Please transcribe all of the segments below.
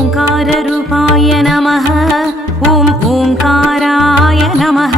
ओंकाररूपाय नमः। ॐ ओंकाराय नमः।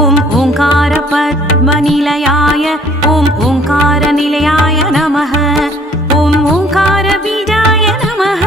ॐ ओंकारपद्मनिलयाय ॐ ओंकारनिलयाय नमः। ॐ ओंकारबीजाय नमः।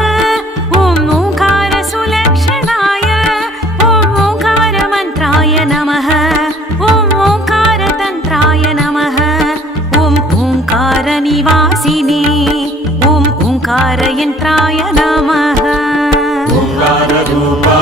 ॐ ओंकारसुलक्षणाय ॐ ओंकारमन्त्राय नमः। ॐ ओंकारतन्त्राय नमः। ॐ ओंकारनिवासिने ॐ ओंकारयन्त्राय नमः। ओंकाररूपा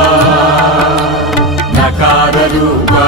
नकाररूपा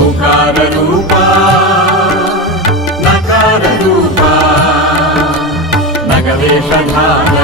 ओंकाररूपा नकाररूपा नगवेशधाय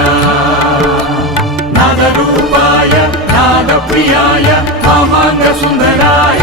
नादरूपाय नादप्रियाय वामाङ्गसुन्दराय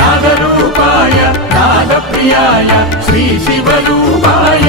नादरूपाय नादप्रियाय श्रीशिवरूपाय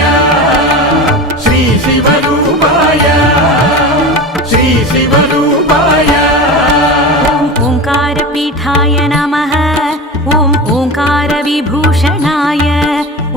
श्रीशिवरूपाय श्रीशिवरूपाय ओंकारपीठाय नमः। ॐ ओंकारविभूषणाय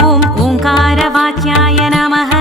ॐ ओंकारवाच्याय नमः।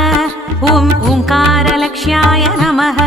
ॐ ओंकारलक्ष्याय नमः।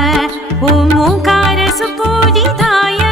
ॐ ओंकारसुपूजिताय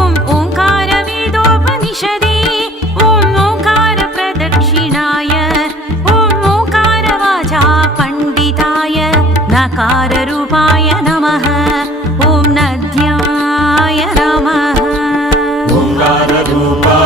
ॐ ओंकारवेदोपनिषदे ॐ ओंकारप्रदक्षिणाय ॐ ओंकारवाचा पण्डिताय नकाररूपाय नमः। ॐ नद्याय नमः। ओंकाररूपा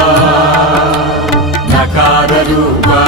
नकाररूपा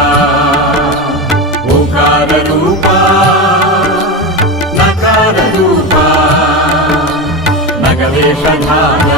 ओंकाररूपा नकाररूपा नगवेशधाय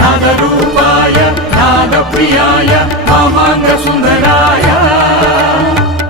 नादरूपाय नादप्रियाय वामाङ्गसुन्दराय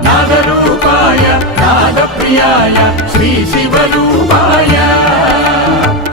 नादरूपाय नादप्रियाय श्रीशिवरूपाय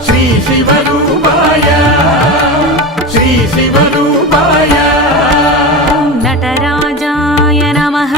श्रीशिवरूपाय श्रीशिवरूपाय ॐ नटराजाय नमः।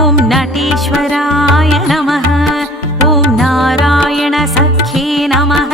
ॐ नटेश्वराय नमः। ॐ नारायणसख्ये नमः।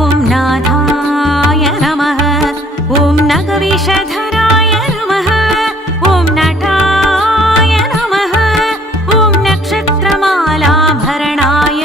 ॐ नाथाय नमः। ॐ नगवेशधराय नमः। ॐ नटाय नमः। ॐ नक्षत्रमालाभरणाय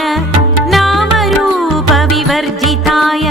नामरूपविवर्जिताय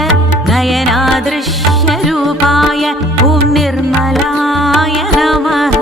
नयनादृश्यरूपाय ॐ निर्मलाय नमः।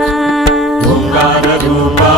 ओंकाररूपा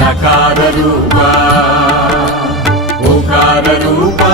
नकाररूपा ओंकाररूपा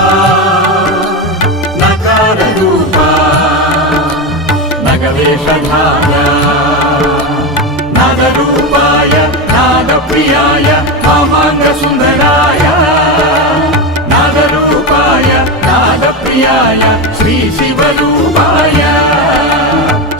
नकाररूपा नगवेशधाय नादरूपाय नादप्रियाय वामाङ्गसुन्दराय नादरूपाय नादप्रियाय श्रीशिवरूपाय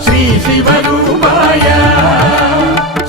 श्रीशिवरूपाय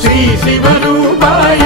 श्रीशिवरूपाय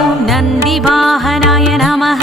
ॐ नन्दिवाहनाय नमः।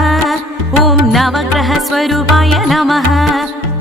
ॐ नवग्रहस्वरूपाय नमः।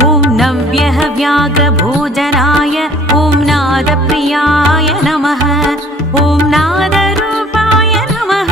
ॐ नव्यः व्याघ्रभोजनाय ॐ नादप्रियाय नमः। ॐ नादरूपाय नमः।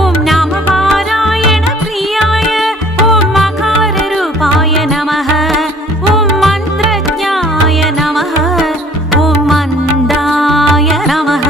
ॐ नामपारायणप्रियाय ॐ मकाररूपाय नमः। ॐ मन्त्रज्ञाय नमः। ॐ मन्दाय नमः।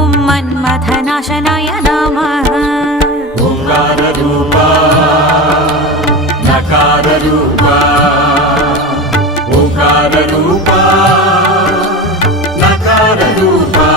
ॐ मन्मथनाशनाय नमः। ओंकाररूपा नकाररूपा ओंकाररूपा नकाररूपा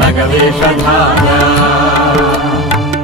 नगवेशधाय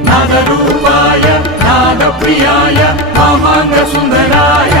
नादरूपाय नादप्रियाय वामाङ्गसुन्दराय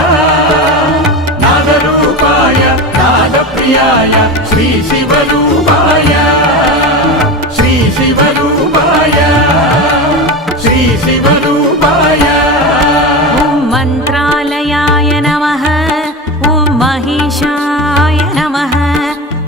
नादरूपाय नादप्रियाय श्रीशिवरूपाय श्रीशिवरूपाय श्रीशिवरूपाय ॐ मन्त्रालयाय नमः। ॐ महेशाय नमः।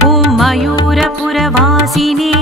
ॐ मयूरपुरवासिने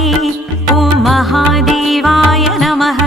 ॐ महादेवाय नमः।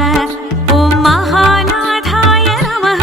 ॐ महानाथाय नमः।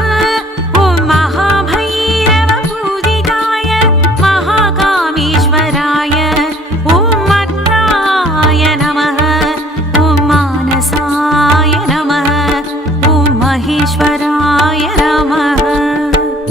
ॐ महाभैरवपूजिताय महाकामेश्वराय ॐ मत्राय नमः। ॐ मानसाय नमः। ॐ महेश्वराय नमः।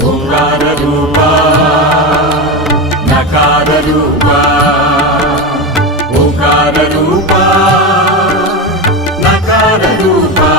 ओंकाररूपा नकाररूपा ओंकाररूपा नकाररूपा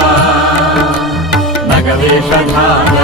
नगवेशधाय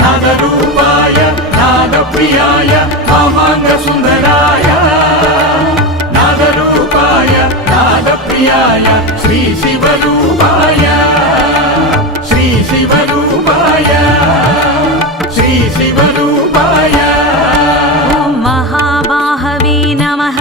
नादरूपाय नादप्रियाय वामाङ्गसुन्दराय नादरूपाय नादप्रियाय श्रीशिवरूपाय श्रीशिवरूपाय श्रीशिवरूपाय ॐ महाबाहवे नमः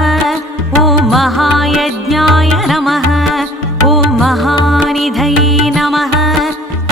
ॐ महायज्ञाय नमः ॐ महानिधये नमः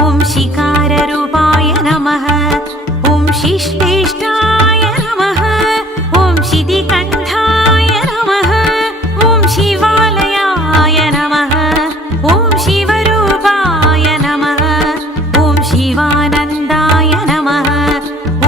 ॐ शिकाररूपाय नमः ॐ शिष्टेष्टाय नमः ॐ शितिकण्ठाय नमः ॐ शिवालयाय नमः ॐ शिवरूपाय नमः ॐ शिवानन्दाय नमः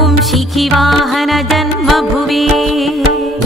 ॐ शिखिवाहन जन्मभुवे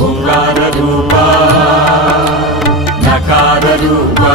ओङ्काररूपा नकाररूपा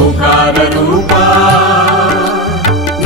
ओङ्काररूपा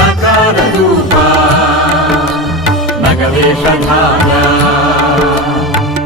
नकाररूपा नगवेशधाय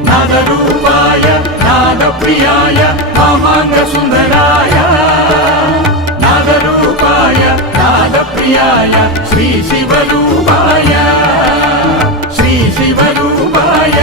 नादरूपाय नादप्रियाय वामाङ्गसुन्दराय नादरूपाय नादप्रियाय श्रीशिवरूपाय श्रीशिवरूपाय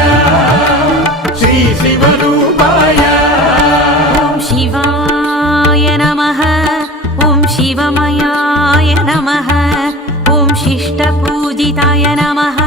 श्रीशिवरूपाय ॐ शिवाय नमः ॐ शिवमयाय नमः ॐ शिष्टपूजिताय नमः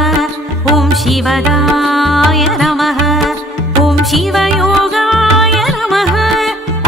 ॐ शिवदाय नमः ॐ शिवयोगाय नमः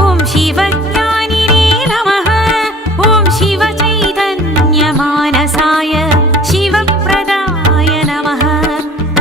ॐ शिवज्ञानिने नमः ॐ शिवचैतन्यमानसाय शिवप्रदाय नमः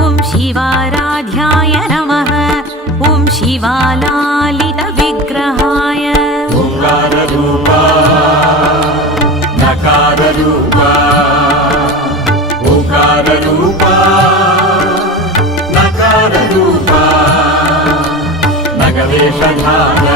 ॐ शिवाराध्याय नमः ॐ शिवालालितविग्रहाय ओङ्काररूपा नकाररूपा ओङ्काररूपा नकाररूपा नगवेशधाय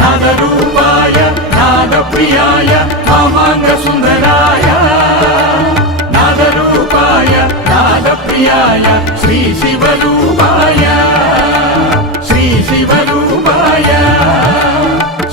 नादरूपाय नादप्रियाय वामाङ्गसुन्दराय नादरूपाय नादप्रियाय श्रीशिवरूपाय श्रीशिवरूपाय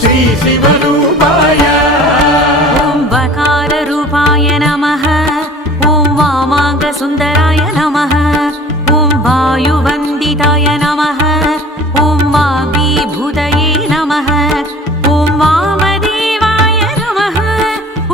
श्रीशिवरूपाय ॐ वकाररूपाय नमः ॐ वामाङ्गसुन्दराय नमः ॐ वायुवन्दिताय नमः ॐ वाग्विभूतये नमः ॐ वामदेवाय नमः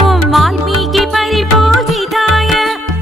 ॐ वाल्मीकिपरिपूजिताय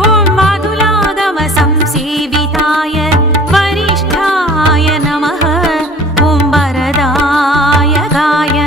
ॐ वादुलागमसंसेविताय वरिष्ठाय नमः ॐ वरदायकाय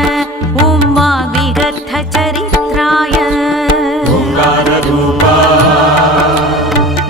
ॐ वाग्विगद्धचरित्राय ओङ्काररूपा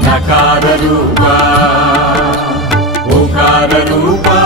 नकाररूपा ओङ्काररूपा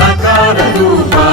नकाररूपा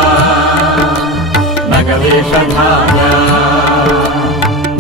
नगवेशधाय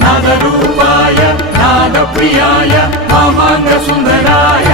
नादरूपाय नादप्रियाय वामाङ्गसुन्दराय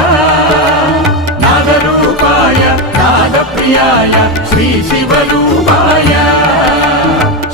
नादरूपाय नादप्रियाय श्रीशिवरूपाय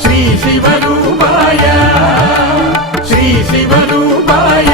श्रीशिवरूपाय श्रीशिवरूपाय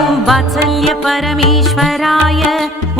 ॐ वात्सल्यपरमेश्वराय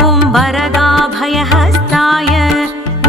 ॐ वरदाभयहस्ताय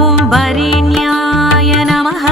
ॐ वरेण्याय नमः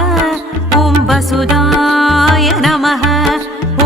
ॐ वसुदाय नमः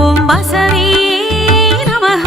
ॐ वसवे नमः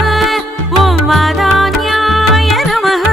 ॐ वदान्याय नमः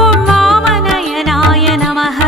ॐ वामनयनाय नमः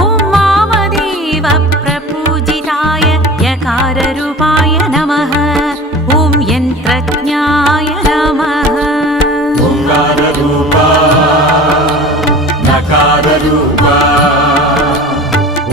ॐ वामदेवप्रपूजिताय यकाररूपाय नमः ॐ यन्त्रज्ञाय नमः ओङ्काररूपा नकाररूपा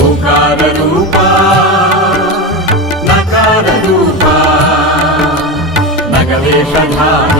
ओङ्काररूपा नकाररूपा नगवेशधाय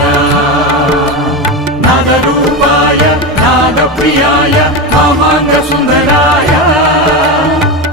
नादरूपाय नादप्रियाय वामाङ्गसुन्दराय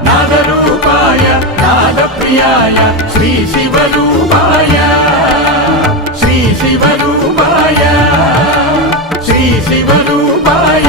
नादरूपाय नादप्रियाय श्रीशिवरूपाय श्रीशिवरूपाय श्रीशिवरूपाय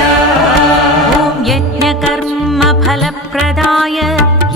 ॐ यज्ञकर्मफलप्रदाय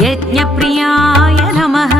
यज्ञप्रियाय नमः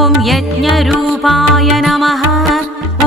ॐ यज्ञरूपाय नमः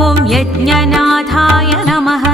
ॐ यज्ञनाथाय नमः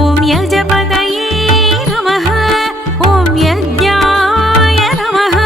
ॐ यजपतये नमः ॐ यज्ञाय नमः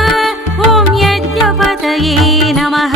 ॐ यज्ञपतये नमः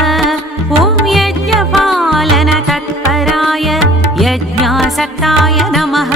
यज्ञासक्ताय नमः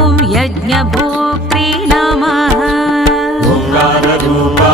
ॐ यज्ञभोक्त्रे नमः ओंकाररूपा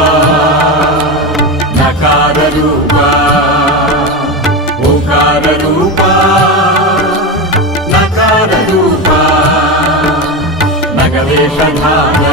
नकाररूपा ओंकाररूपा नकाररूपा नगवेशधाय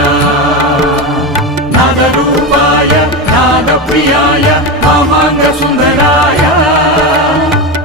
नादरूपाय नादप्रियाय मामाङ्गसुन्दराय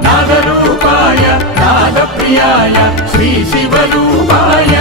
नादरूपाय नादप्रियाय श्रीशिवरूपाय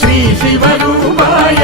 श्रीशिवरूपाय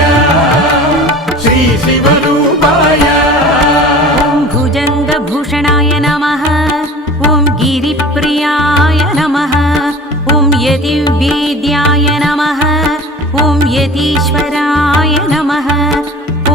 श्रीशिवरूपाय ॐ भुजङ्गभूषणाय नमः ॐ गिरिप्रियाय नमः ॐ यतिवेद्याय नमः ॐ यतीश्वराय नमः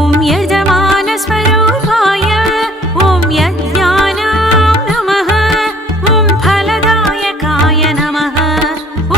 ॐ यजमानस्वरूपाय ॐ यज्ञानां नमः ॐ फलदायकाय नमः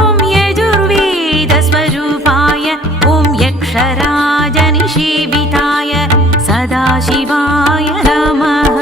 ॐ यजुर्वेदस्वरूपाय ॐ यक्षराजनिषेविताय सदाशिवाय नमः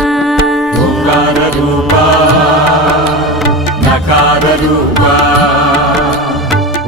ओंकाररूपा नकाररूपा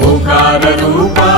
ओंकाररूपा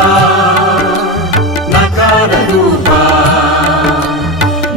नकाररूपा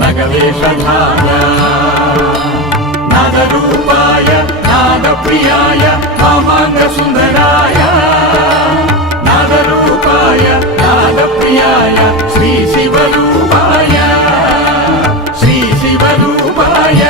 नगवेशधाय नादरूपाय नादप्रियाय मामाङ्गसुन्दराय नादरूपाय नादप्रियाय श्रीशिवरूपाय श्रीशिवरूपाय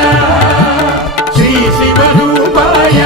श्रीशिवरूपाय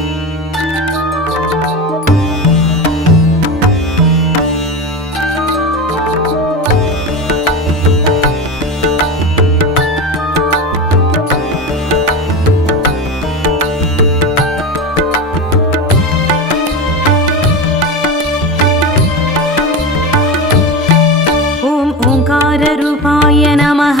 ओंकाररूपाय नमः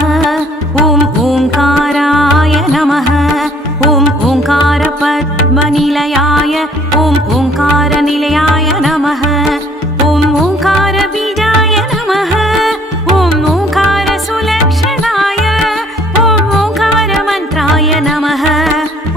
ॐ ओंकाराय नमः ॐ ओंकारपद्मनिलयाय ॐ ओंकारनिलयाय नमः ॐ ओंकारबीजाय नमः ॐ ओंकारसुलक्षणाय ॐ ओंकारमन्त्राय नमः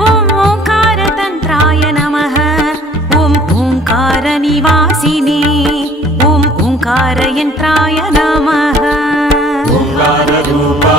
ॐ ओंकारतन्त्राय नमः ॐ ओंकारनिवासिने ॐ ओंकारयन्त्राय नमः ओंकाररूपा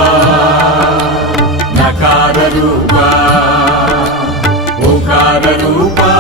नकाररूपा ओंकाररूपा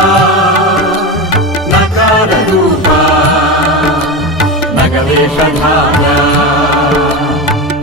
नकाररूपा नगवेशधाय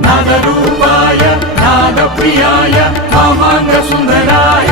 नादरूपाय नादप्रियाय मामाङ्गसुन्दराय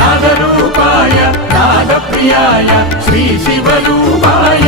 नादरूपाय नादप्रियाय श्रीशिवरूपाय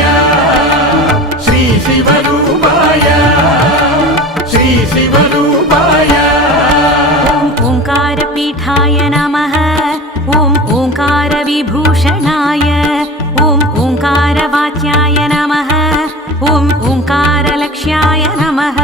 श्रीशिवरूपाय श्रीशिवरूपाय ॐ ओंकारपीठाय नमः ॐ ओंकारविभूषणाय ॐ ओंकारवाच्याय नमः ॐ ओंकारलक्ष्याय नमः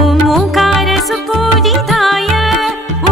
ॐ ओंकारसुपूजिताय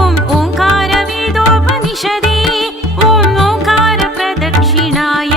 ॐ ओंकारवेदोपनिषदे ॐ ओंकारप्रदक्षिणाय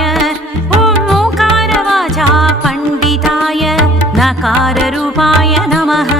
ॐ ओंकारवाचा पण्डिताय नकाररूपाय नमः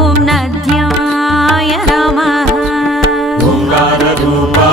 ॐ नद्याय नमः ओंकाररूपा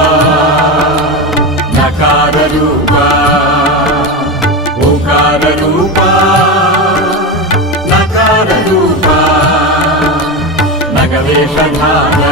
नकाररूपा ओंकाररूपा नकाररूपा नगवेशधाय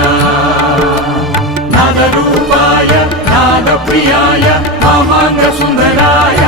नादरूपाय नादप्रियाय मामाङ्गसुन्दराय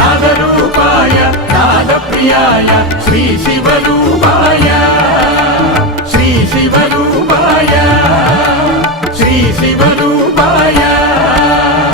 नादरूपाय नादप्रियाय श्रीशिवरूपाय श्रीशिवरूपाय श्रीशिवरूपाय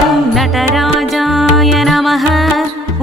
ॐ नटराजाय नमः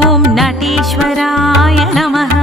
ॐ नटेश्वराय नमः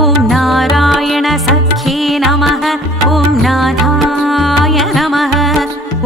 ॐ नारायणसख्ये नमः ॐ नाथाय नमः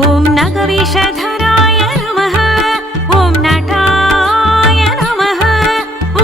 ॐ नगवेशधराय नमः ॐ नटाय नमः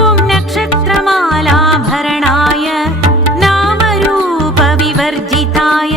ॐ नक्षत्रमालाभरणाय नामरूपविवर्जिताय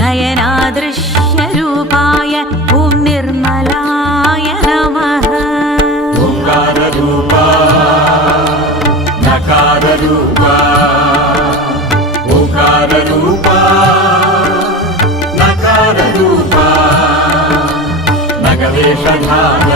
नयनादृश्यरूपाय ॐ निर्मलाय नमः ओंकाररूपा नकाररूपा नगवेशधाय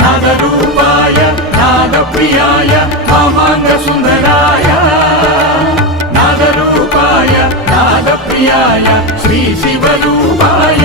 नादरूपाय नादप्रियाय वामाङ्गसुन्दराय नादरूपाय नादप्रियाय श्रीशिवरूपाय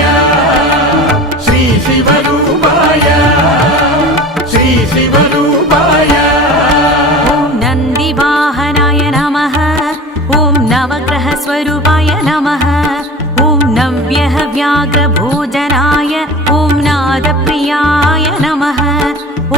श्रीशिवरूपाय श्रीशिवरूपाय ॐ नन्दिवाहनाय नमः ॐ नवग्रहस्वरूपाय नमः ॐ नव्यः व्याघ्रभोजनाय ॐ नादप्रियाय नमः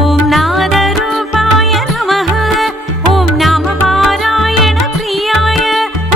ॐ नादरूपाय नमः ॐ नामपारायणप्रियाय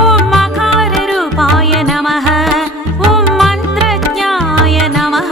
ॐ मकाररूपाय नमः ॐ मन्त्रज्ञाय नमः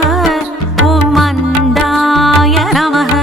ॐ मन्दाय नमः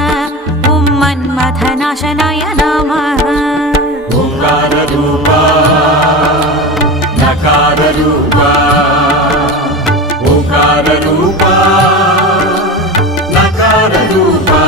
ॐ मन्मथनाशनाय नमः ओंकाररूपा नकाररूपा ओंकाररूपा नकाररूपा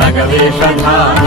नगवेशधाय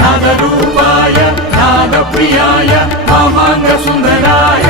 नादरूपाय नादप्रियाय वामाङ्गसुन्दराय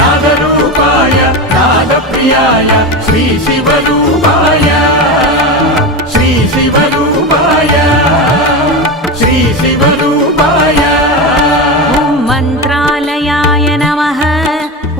नादरूपाय नादप्रियाय श्रीशिवरूपाय श्रीशिवरूपाय श्रीशिवरूपाय ॐ मन्त्रालयाय नमः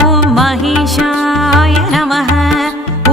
ॐ महेशाय नमः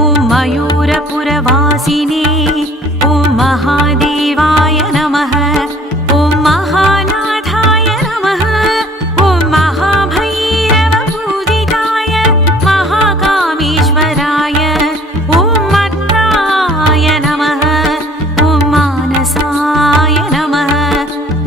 ॐ मयूरपुरवासिने ॐ महादेवाय नमः ॐ महानाथाय नमः ॐ महाभैरवपूजिताय महाकामेश्वराय ॐ मत्राय नमः ॐ मानसाय नमः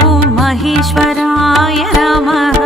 ॐ महेश्वराय नमः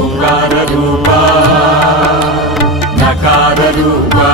ओंकाररूपा नकाररूपा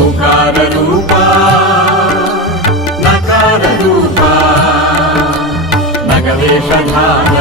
ओंकाररूपा नकाररूपा नगवेशधाय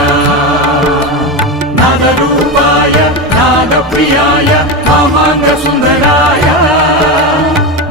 नादरूपाय नादप्रियाय वामाङ्गसुन्दराय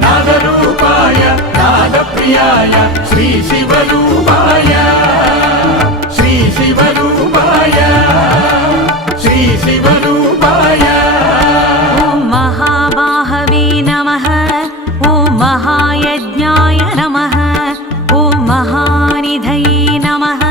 नादरूपाय नादप्रियाय श्रीशिवरूपाय श्रीशिवरूपाय श्रीशिवरूपाय ॐ महाबाहवे नमः ॐ महायज्ञाय नमः ॐ महानिधये नमः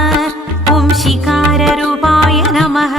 ॐ शिकाररूपाय नमः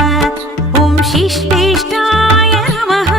ॐ शिष्टेष्टाय नमः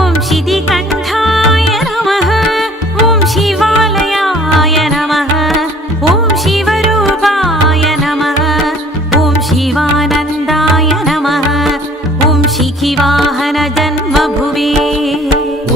ॐ शितिकण्ठाय नमः ॐ शिवालयाय नमः ॐ शिवरूपाय नमः ॐ शिवानन्दाय नमः ॐ शिखिवाहन जन्मभुवे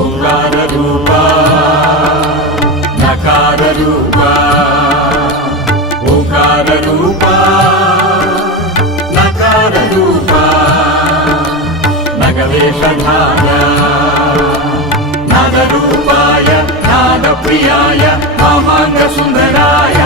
ओंकाररूपा नकाररूपा ओंकाररूपा नकाररूपा नगवेशधाय नादरूपाय नादप्रियाय वामाङ्गसुन्दराय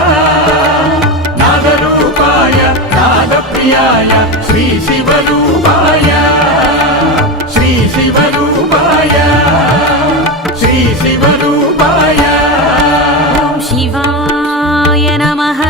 नादरूपाय नादप्रियाय श्रीशिवरूपाय श्रीशिवरूपाय श्रीशिवरूपाय ॐ शिवाय नमः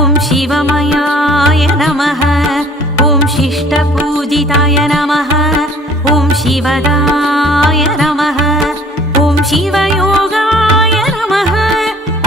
ॐ शिवमयाय नमः ॐ शिष्टपूजिताय नमः ॐ शिवदाय नमः ॐ शिवयोगाय नमः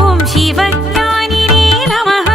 ॐ शिवज्ञानिने नमः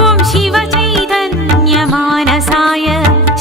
ॐ शिवचैतन्यमानसाय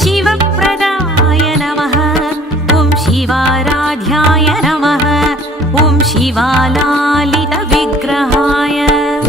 शिवप्रदाय नमः ॐ शिवाराध्याय नमः ॐ शिवालालितविग्रहाय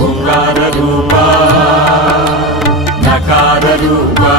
ओंकाररूपा नकाररूपा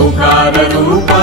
ओंकाररूपा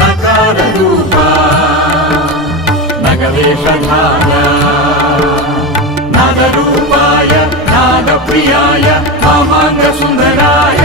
नकाररूपा नगवेशधाय नादरूपाय नादप्रियाय वामाङ्गसुन्दराय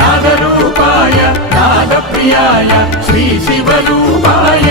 नादरूपाय नादप्रियाय श्रीशिवरूपाय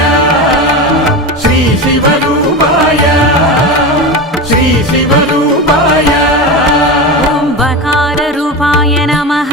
श्रीशिवरूपाय श्रीशिवरूपाय ॐ बकाररूपाय नमः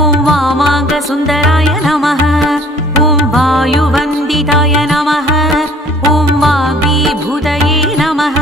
ॐ वामाङ्गसुन्दराय नमः ॐ वायुवन्दिताय नमः ॐ वाग्भूतये नमः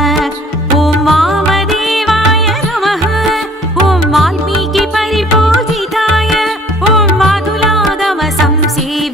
ॐ वामदेवाय नमः ॐ वाल्मीकिपरिपूजिताय ॐ मातुलागमसंसेव्याय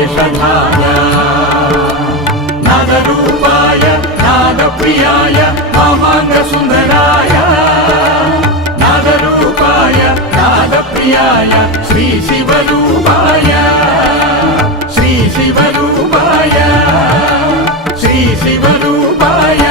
नगवेशधाय नादरूपाय नादप्रियाय वामाङ्गसुन्दराय नादरूपाय नादप्रियाय श्रीशिवरूपाय श्रीशिवरूपाय श्रीशिवरूपाय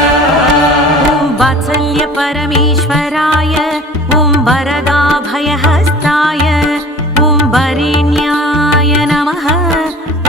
ॐ वात्सल्य परमेश्वराय ॐ वरदाभयहस्ताय ॐ वरेण्याय नमः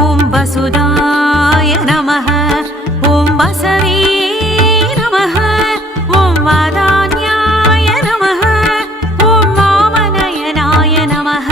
ॐ वसुदाय नमः ॐ वसवे नमः ॐ वादान्याय नमः ॐ वामनयनाय नमः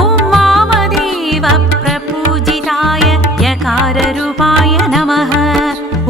ॐ वामदेवप्रपूजिताय यकाररूपाय नमः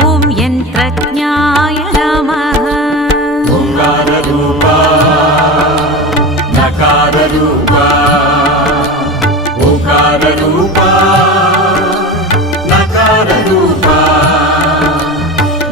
ॐ यन्त्रज्ञाय नमः ओङ्काररूपा नकाररूपा ओङ्काररूपा नकाररूपा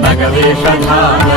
नगवेशधाय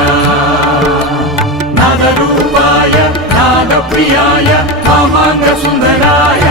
नादरूपाय नादप्रियाय वामाङ्गसुन्दराय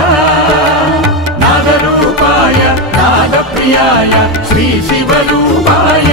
नादरूपाय नादप्रियाय श्रीशिवरूपाय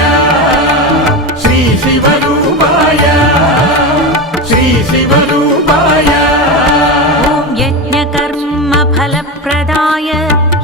श्रीशिवरूपाय श्रीशिवरूपाय ॐ यज्ञकर्मफलप्रदाय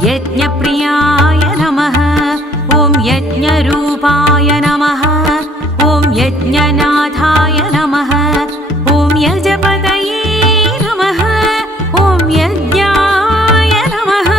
यज्ञप्रियाय नमः ॐ यज्ञरूपाय नमः ॐ यज्ञनाथाय नमः ॐ यजपतये नमः ॐ यज्ञाय नमः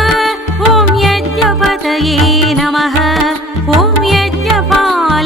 ॐ यज्ञपतये नमः ॐ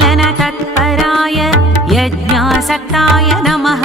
यज्ञपालनतत्पराय यज्ञासक्ताय नमः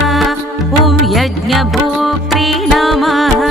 ॐ यज्ञभोक्त्रे नमः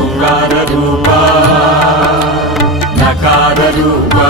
ओङ्काररूपा नकाररूपा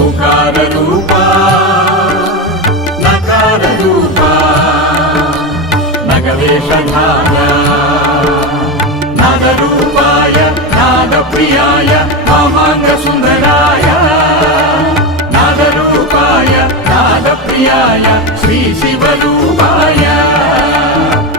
ओङ्काररूपा नकाररूपा नगवेशधाय नादरूपाय नादप्रियाय वामाङ्गसुन्दराय नादरूपाय नादप्रियाय श्रीशिवरूपाय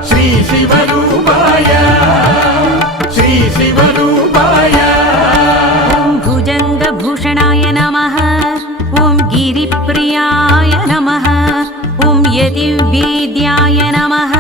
श्रीशिवरूपाय श्रीशिवरूपाय ॐ भुजङ्गभूषणाय नमः ॐ गिरिप्रियाय नमः ॐ यतिवेद्याय नमः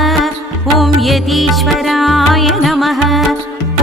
ॐ यतीश्वराय नमः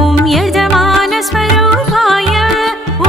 ॐ यजमानस्वरूपाय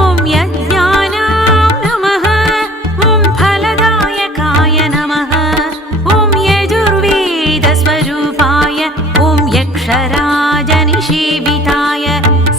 ॐ यज्ञानां नमः ॐ फलदायकाय नमः ॐ यजुर्वेदस्वरूपाय ॐ यक्षराजनिषेविताय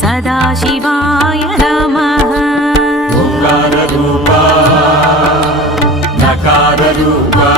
सदाशिवाय नमः ओङ्काररूपा नकाररूपा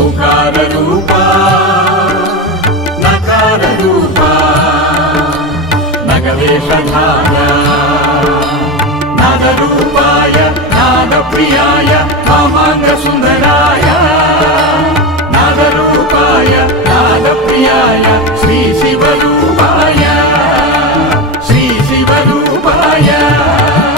ओङ्काररूपा नकाररूपा नगवेशधाय नादरूपाय नादप्रियाय वामाङ्ग